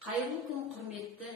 Қайырлы күн, құрметті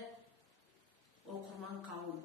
оқырман қауым.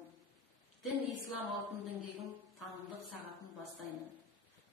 Дін ислам алтын діңгегін танымдық сағатын бастаймын.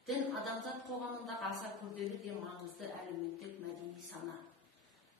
Дін адамзат қоғамындағы аса күрделі де маңызды әлеуметтік мәдени сана.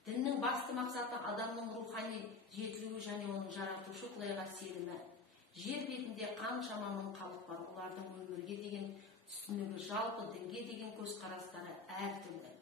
Діннің басты мақсаты адамның рухани жетілуі және оның жаратушы Құдайға сенімі. Жер бетінде қаншама мың халық бар, олардың өмірге деген түсінігі, жалпы дінге деген көзқарастары әртүрлі.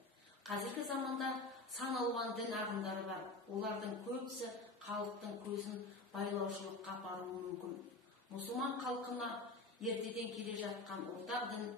Қазіргі заманда сан алуан дін ағымдары бар. Олардың көбісі халықтың көзін байлаушылыққа апаруы мүмкін. Мұсылман халқына ертеден келе жатқан ортақ дін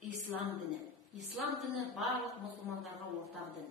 ислам діні. Ислам діні барлық мұсылмандарға ортақ дін.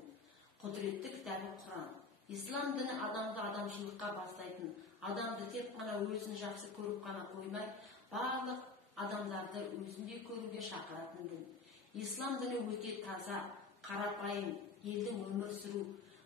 Құдіретті кітабы Құран. Ислам діні адамды адамшылыққа бастайтын, адамды тек қана өзін жақсы көріп қана қоймай, барлық адамдарды өзіндей көруге шақыратын дін. Ислам діні өте таза, қарапайым, елдің өмір сүру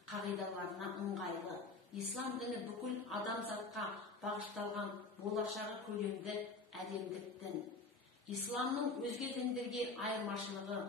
қағидаларына ыңғайлы. Ислам діні бүкіл адамзатқа бағышталған болашағы көлемді әлемдік дін. Исламның өзге діндерге айырмашылығы,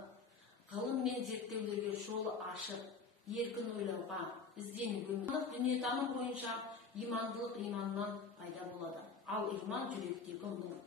ғылым мен зерттеулерге жолы ашық, еркін ойлауға, ізденуге. Дүниетаным бойынша имандылық иманнан пайда болады, ал иман жүректегі нұр.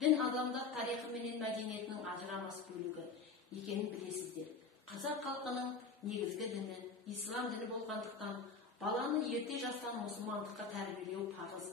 Дін адамзат тарихы менен мәдениетінің ажырамас бөлігі екенін білесіздер. Қазақ халқының негізгі діні ислам діні болғандықтан, баланы ерте жастан мұсылмандыққа тәрбиелеу парыз.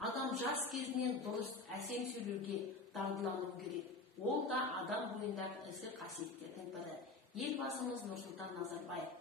Адам жас кезінен дұрыс, әсем сөйлеуге дағдылануы керек. Ол да адам бойындағы ізгі қасиеттердің бірі. Елбасымыз Нұрсұлтан Назарбаев: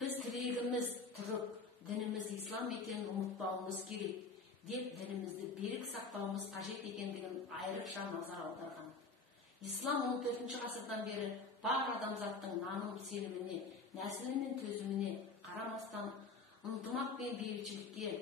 біз тірегіміз түрік, дініміз ислам екенін ұмытпауымыз керек деп, дінімізді берік сақтауымыз қажет екендігін айрықша назар аударған. Ислам 14 ғасырдан бері бар адамзаттың наным сеніміне, нәсілі мен төзіміне қарамастан ынтымақ пен бейбітшілікке,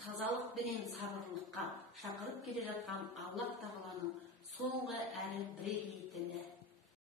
тазалық пен сабырлыққа шақырып келе жатқан Аллах Тағаланың